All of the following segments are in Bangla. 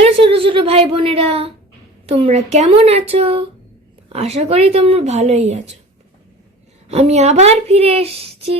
হ্যালো ছোট ছোট ভাই বোনেরা, তোমরা কেমন আছো? আশা করি তোমরা ভালোই আছো। আমি আবার ফিরে এসেছি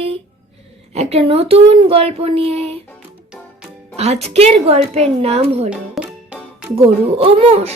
একটা নতুন গল্প নিয়ে। আজকের গল্পের নাম হলো গরু ও মোষ।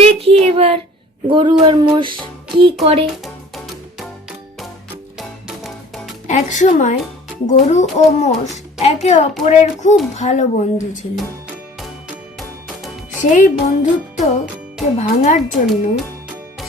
দেখি এবার গরু আর মোষ কি করে। একসময় গরু ও মোষ একে অপরের খুব ভালো বন্ধু ছিল। সেই বন্ধুত্বকে ভাঙার জন্য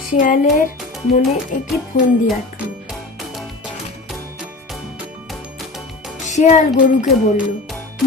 শিয়ালের মনে একটি ফন্দি আঁটল। শিয়াল গরুকে বলল,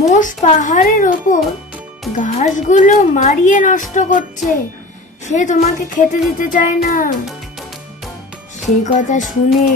মোষ পাহাড়ের ওপর ঘাসগুলো মারিয়ে নষ্ট করছে, সে তোমাকে খেতে দিতে চায় না। সেই কথা শুনে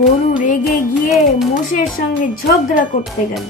গরু রেগে গিয়ে মোষের সঙ্গে ঝগড়া করতে গেল।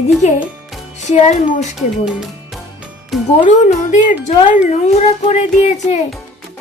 এদিকে শিয়াল মোষকে বলল, গরু নদীর জল নোংরা করে দিয়েছে,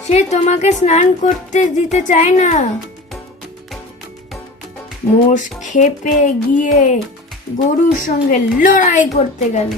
সে তোমাকে স্নান করতে দিতে চায় না। মোষ ক্ষেপে গিয়ে গরুর সঙ্গে লড়াই করতে গেল।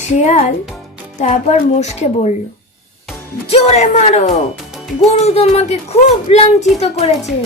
শিয়াল তারপর মোষকে বলল, জোরে মারো, গরু তোমাকে খুব লাঞ্ছিত করেছে,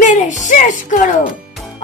মেরে শেষ করো,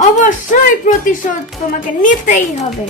অবশ্যই প্রতিশোধ তোমাকে নিতেই হবে।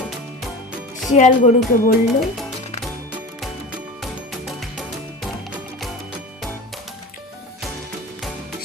শিয়াল গরুকে বলল।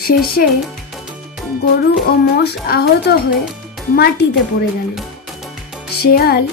শেষে গরু ও মোষ আহত হয়ে মাটিতে পড়ে গেল। শিয়াল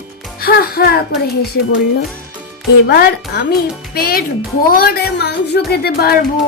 হা হা করে হেসে বলল, এবার আমি পেট ভরে মাংস খেতে পারবো।